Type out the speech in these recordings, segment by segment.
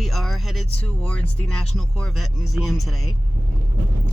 We are headed towards the National Corvette Museum today.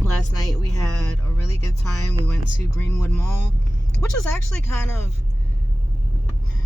Last night we had a really good time. We went to Greenwood Mall, which was actually kind of,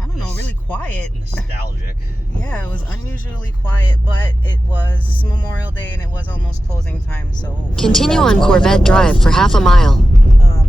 I don't know, really quiet. Nostalgic. Yeah, it was unusually quiet, but it was Memorial Day and it was almost closing time, so continue on Corvette Drive for half a mile.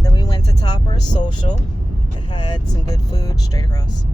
Then we went to Topper's Social. It had some good food straight across.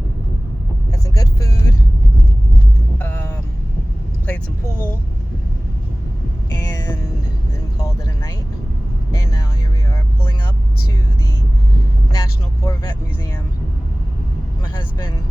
Had some good food. Played some pool, and then we called it a night. And now here we are pulling up to the National Corvette Museum. My husband,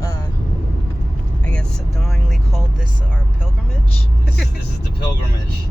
I guess, knowingly called this our pilgrimage. This is the pilgrimage.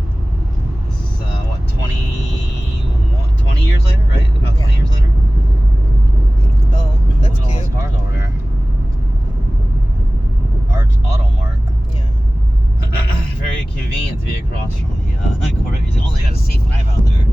This is what, 20 years later, right? About 20 years later. Oh, that's Look at all cute. those cars over there. Arts Auto Mart. Yeah. Very convenient to be across from the Corvette Museum. Oh, they got a C5 out there.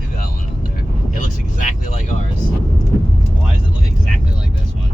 They got one out there. It looks exactly like ours. Why does it look exactly like this one?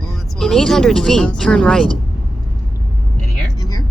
Well, it's In 800 feet, turn right. In here? In here?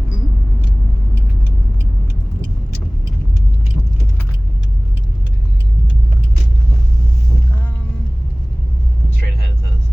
Straight ahead, it says.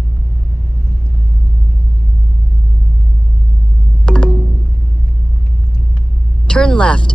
Turn left.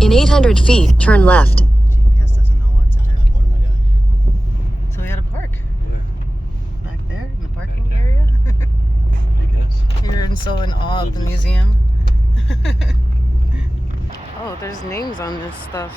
In 800 feet, turn left. GPS doesn't know what to do. What am I doing? So we had a park Where? back there in the parking Back there. area. I guess. You're so in awe of the museum. Oh, there's names on this stuff.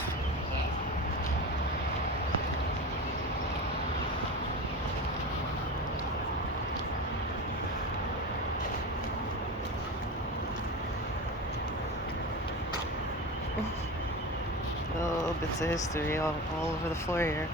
Oh, bits of history all over the floor here.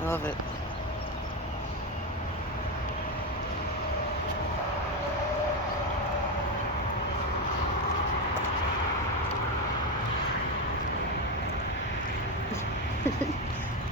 I love it.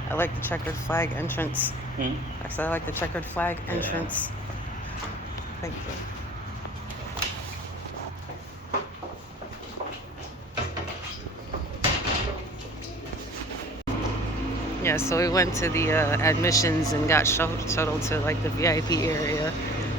I like the checkered flag entrance. I said I like the checkered flag entrance. Thank you. Yeah, so we went to the admissions and got shuttled to like the VIP area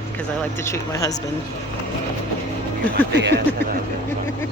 because I like to treat my husband. Big ass head out there.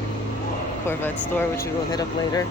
Corvette store, which we will hit up later.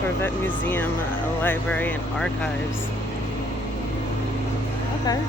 Corvette Museum, Library and Archives. Okay.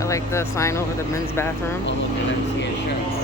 I like the sign over the men's bathroom. Oh, look, and then see insurance.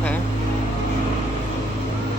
Okay.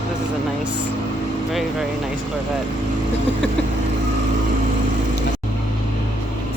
This is a nice, very, very nice Corvette.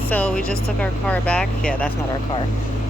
So we just took our car back. Yeah, that's not our car.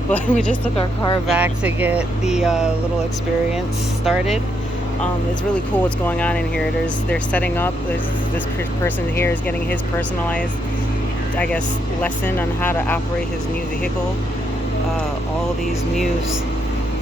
But we just took our car back to get the little experience started. It's really cool what's going on in here. They're setting up. This person here is getting his personalized, I guess, lesson on how to operate his new vehicle. All these new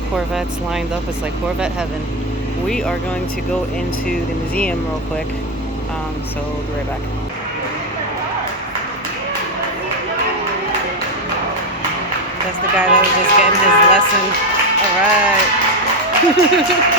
Corvettes lined up. It's like Corvette heaven. We are going to go into the museum real quick. So we'll be right back. That's the guy that was just getting his lesson. All right.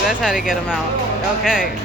That's how to get them out. Okay.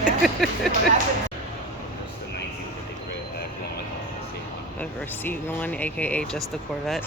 A C1, aka just the Corvette.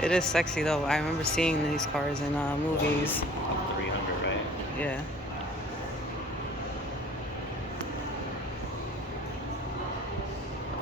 It is sexy though. I remember seeing these cars in movies. 300, right? Yeah.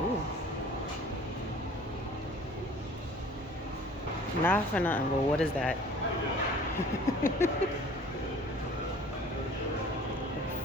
Ooh. Not for nothing. Well, what is that?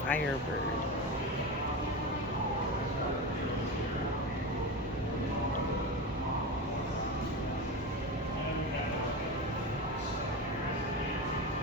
Firebird.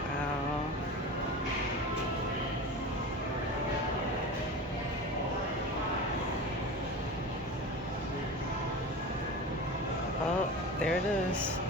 Wow. There it is.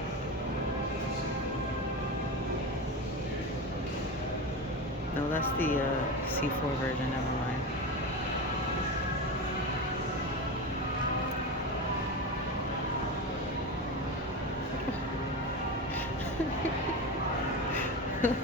No, that's the C4 version. Never mind.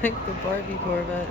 Like the Barbie Corvette.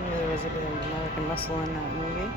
Yeah, there was a bit of American muscle in that movie.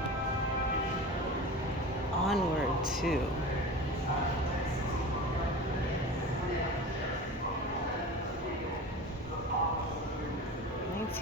Onward 2.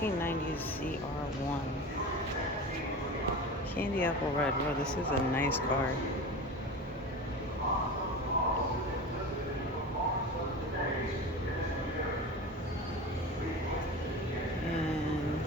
'90s ZR1. Candy apple red. Whoa, this is a nice car. And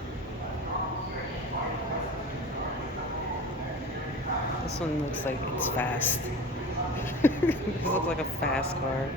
this one looks like it's fast. This looks like a fast car.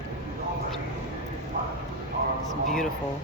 It's beautiful.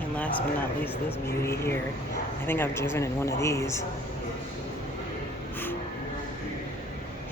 And last but not least, this beauty here. I think I've driven in one of these.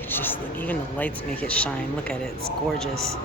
It's just like, even the lights make it shine. Look at it, it's gorgeous.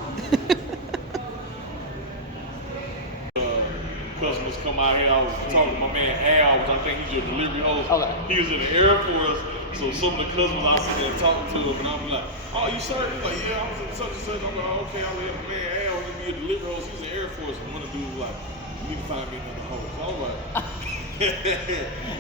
Customers come out here. I was talking to my man Al, which I think he's your delivery host. Okay. He was in the Air Force, so some of the customers I sit there talking to him, and I'm like, "Oh, you sir?" He's like, "Yeah, I was in such and such." I'm like, "Oh, "Okay, I'll let my man Al be a delivery host. He's in the Air Force." And one of the dudes was like, "You need to find me another host." I was like,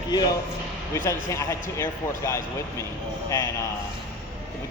You know, we said the same. I had 2 Air Force guys with me, and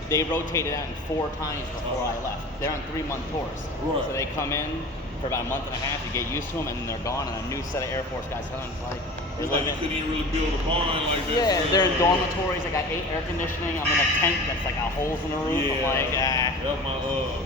they rotated out 4 times before I left. They're on 3-month tours, Right. so they come in for about a month and a half. You get used to them, and then they're gone, and a new set of Air Force guys come in. It's like it's like you couldn't even really build a barn like that. yeah, they're in dormitories. They got 8 air conditioning. I'm in a tent that's like got holes in the roof. I'm like, Yeah,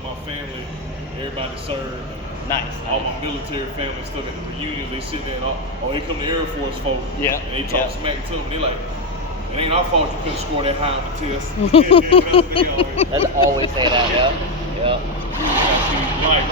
my family, everybody served. nice. All my military family stuff at the reunions, they sit there and they come to Air Force folks. Yeah. And they talk smack to them. They like, it ain't our fault you couldn't score that high on the test. Let's always say that. Yeah. Like,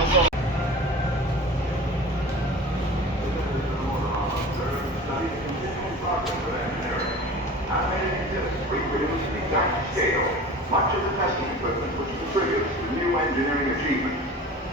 much of the testing equipment which contributes to new engineering achievement,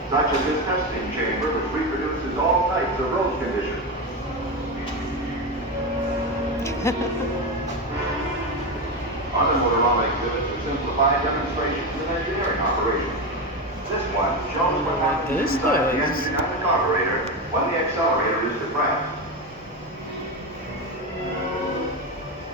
such as this testing chamber which reproduces all types of road conditions. Other Motorama exhibits are simplified demonstrations of engineering operations. This one shows what happens inside the engine and the carburetor when the accelerator is depressed.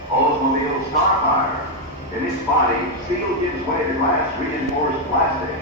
Oldsmobile Starfire. In its body, steel gives way to glass reinforced plastic.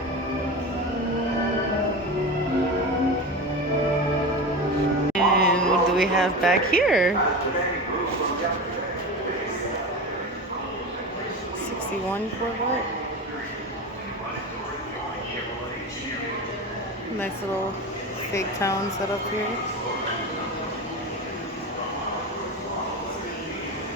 And what do we have back here? 61 Corvette. Nice little fake town set up here.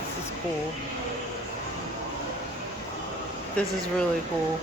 This is cool. This is really cool.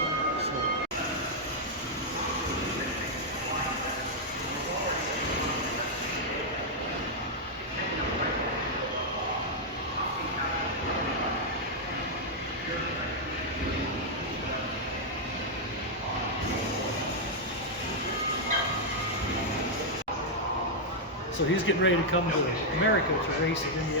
So he's getting ready to come to America to race at Indy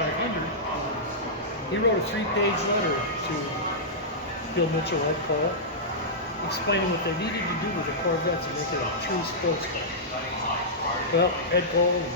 500. He wrote a 3-page letter to Bill Mitchell, Ed Cole, explaining what they needed to do with the Corvettes to make it a true sports car. Well, Ed Cole and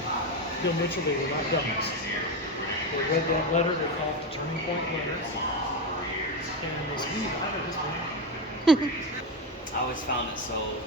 Bill Mitchell, they were not dummies. They read that letter, they called it the Turning Point letter, and they said, I read this one. I always found it so,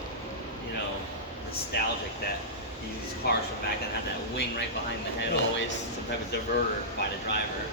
nostalgic that these cars from back then had that wing right behind the head, always some type of diverter by the driver.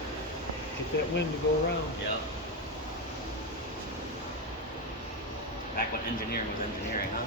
Get that wind to go around. Yep. Back when engineering was engineering, huh?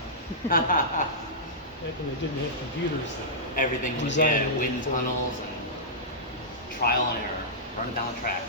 Back when they didn't have computers. Everything was Design wind everything. tunnels and trial and error, running down the track.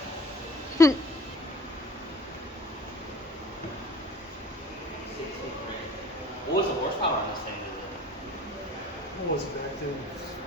What was the horsepower on this thing? What was it back then?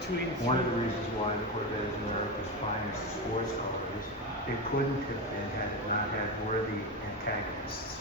283. One of the reasons why the Corvette is America's finest sports car is it couldn't have been had it not had worthy antagonists.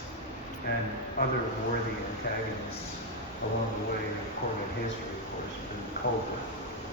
And other worthy antagonists along the way in Corvette history, of course, have been the Cobra.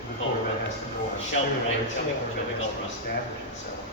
The Corvette has to go on Shelby, right? steroids. Shelby Corvette has to Cobra. establish itself,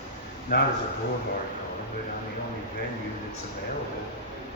not as a boulevard car, but on the only venue that's available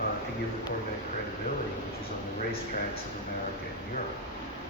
to give the Corvette credibility, which is on the racetracks of America and Europe.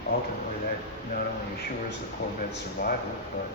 Ultimately, that not only assures the Corvette's survival, but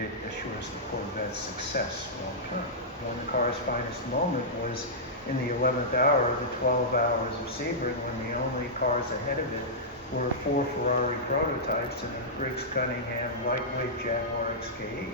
it assures the Corvette's success long term. Well, the car's finest moment was in the 11th hour of the 12 hours of Sebring, when the only cars ahead of it were 4 Ferrari prototypes and a Briggs Cunningham lightweight Jaguar XK8.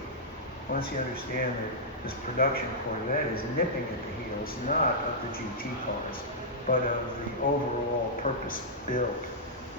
Once you understand that this production Corvette is nipping at the heels not of the GT cars, but of the overall purpose-built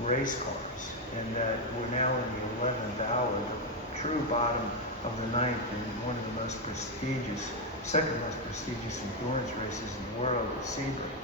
race cars, and that we're now in the 11th hour, the true bottom of the ninth, in one of the most prestigious, second most prestigious endurance races in the world, at Sebring.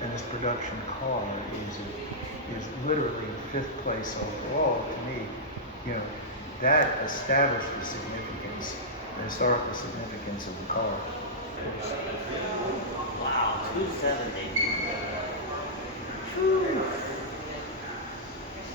And this production car is literally in 5th place overall. To me, that established the significance, the historical significance of the car. Wow, 270.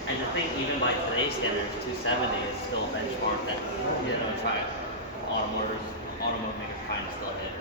And to think, even by today's standards, 270 is still a benchmark that try automotive makers trying to still hit.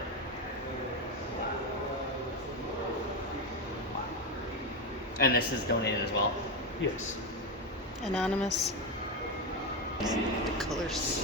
And this is donated as well. Yes. Anonymous. The colors.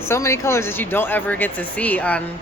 So many colors that you don't ever get to see on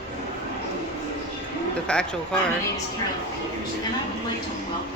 the actual car. My name is Carol Peters, and I would like to welcome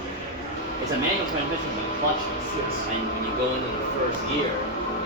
It's a manual transmission but clutchless. Yes. And when you go into the first gear,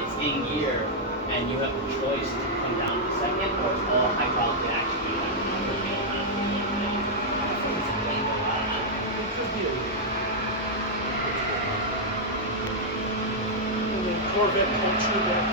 it's in gear, and you have the choice to come down to the second, or it's all hydraulic action. You have to go Corvette culture back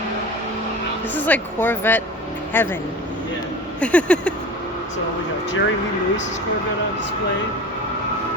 This is like Corvette heaven. here. Yeah. So we got Jerry Lee Lewis's Corvette on display.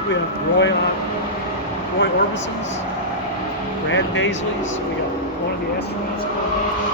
We have Roy Orbison's, Brad Paisley's. We got one of the astronauts Corvettes.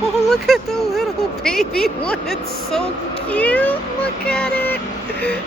Oh, look at the little baby one. It's so cute. Look at it.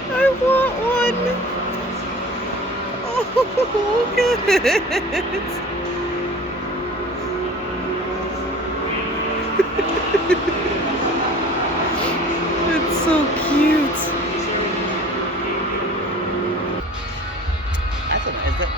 I want one. Oh, look at it. It's so cute.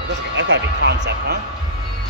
That's gotta be concept, huh?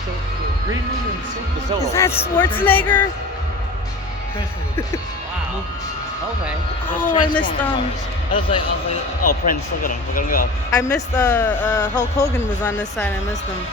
So the green one and silver. The silver Is that one, Schwarzenegger? Transfer. Wow. Okay. Oh, I missed I was like, oh, Prince, look at him go. I missed Hulk Hogan was on this side. I missed him.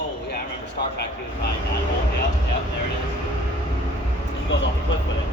Oh yeah, I remember Star Trek. He was riding that whole. Yep, there it is. He goes off the cliff with it.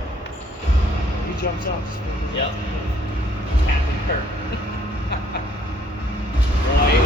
He jumps off. Yep. Captain Kirk. Right.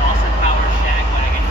Austin Powers Shagwagon.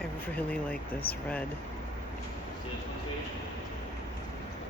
I really like this red.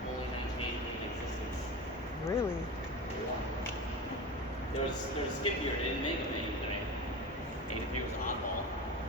Only 98 in existence. Really? There was skip year, they didn't make them anything. 83 was oddball.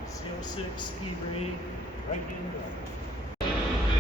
CO6 E-Ray, right in the.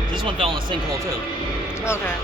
This one fell in the sinkhole too. Okay.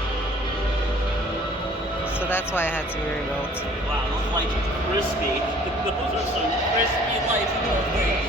So that's why I had to be rebuilt. Wow, those lights are crispy. Those are some crispy lights. Look at those things.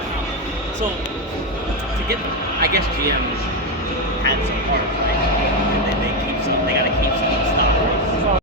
Wow. So, to get, I guess GM had some parts, right? And they keep some, they gotta keep some in stock, right?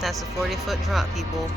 That's a 40-foot drop, people.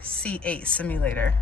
C8 simulator.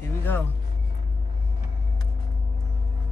Here we go.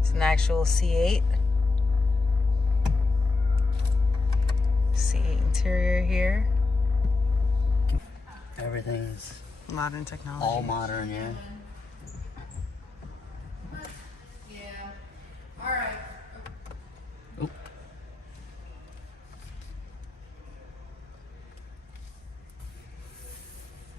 It's an actual C8. C8 interior here. Everything's Modern technology. all modern, yeah.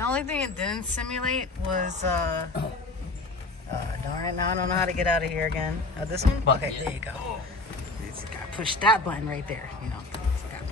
The only thing it didn't simulate was, darn it, now I don't know how to get out of here again. This one? Okay, there you go. Just gotta push that button right there, you know. It's that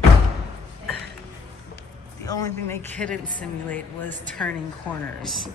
button. Okay. The only thing they couldn't simulate was turning corners.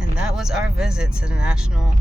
And that was our visit to the National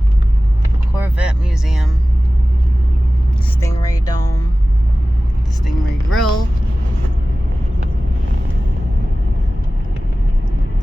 Corvette Museum, Stingray Dome, the Stingray Grill,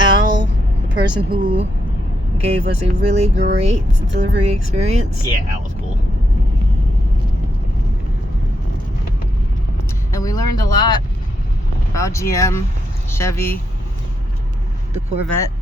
Al, the person who gave us a really great delivery experience. Yeah, that was cool. And we learned a lot about GM, Chevy, the Corvette.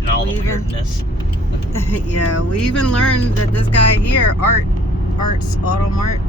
And all the weirdness. Yeah, we even learned that this guy here, Art's Auto Mart,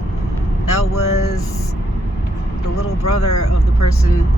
that was the little brother of the person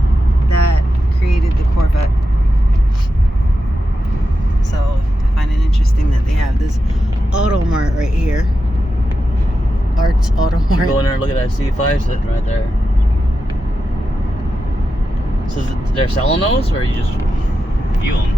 that created the Corvette. So I find it interesting that they have this Auto Mart right here. Art's Auto Mart. You go in there and look at that C5 sitting right there. So they're selling those, or you just view them?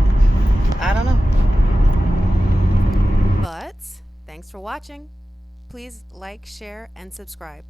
I don't know. But thanks for watching. Please like, share, and subscribe.